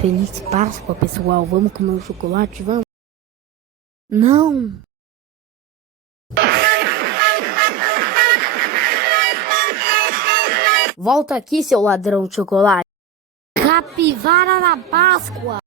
Feliz Páscoa, pessoal. Vamos comer um chocolate? Vamos? Não. Volta aqui, seu ladrão de chocolate. Capivara da Páscoa.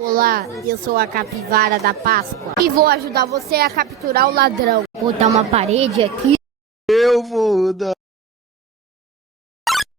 Olá, eu sou a capivara da Páscoa e vou ajudar você a capturar o ladrão. Vou botar uma parede aqui. Eu vou dar.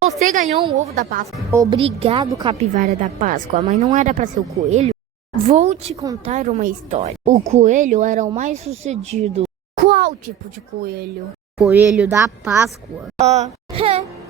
Você ganhou um ovo da Páscoa. Obrigado, capivara da Páscoa, mas não era pra ser o coelho? Vou te contar uma história. O coelho era o mais sucedido. Qual tipo de coelho? Coelho da Páscoa.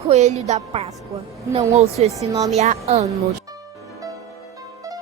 Coelho da Páscoa. Não ouço esse nome há anos.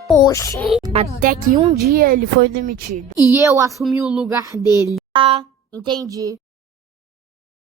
Oxi! Até que um dia ele foi demitido. E eu assumi o lugar dele. Ah, entendi.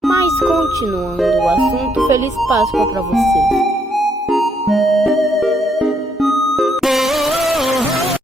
Mas continuando o assunto, Feliz Páscoa pra vocês.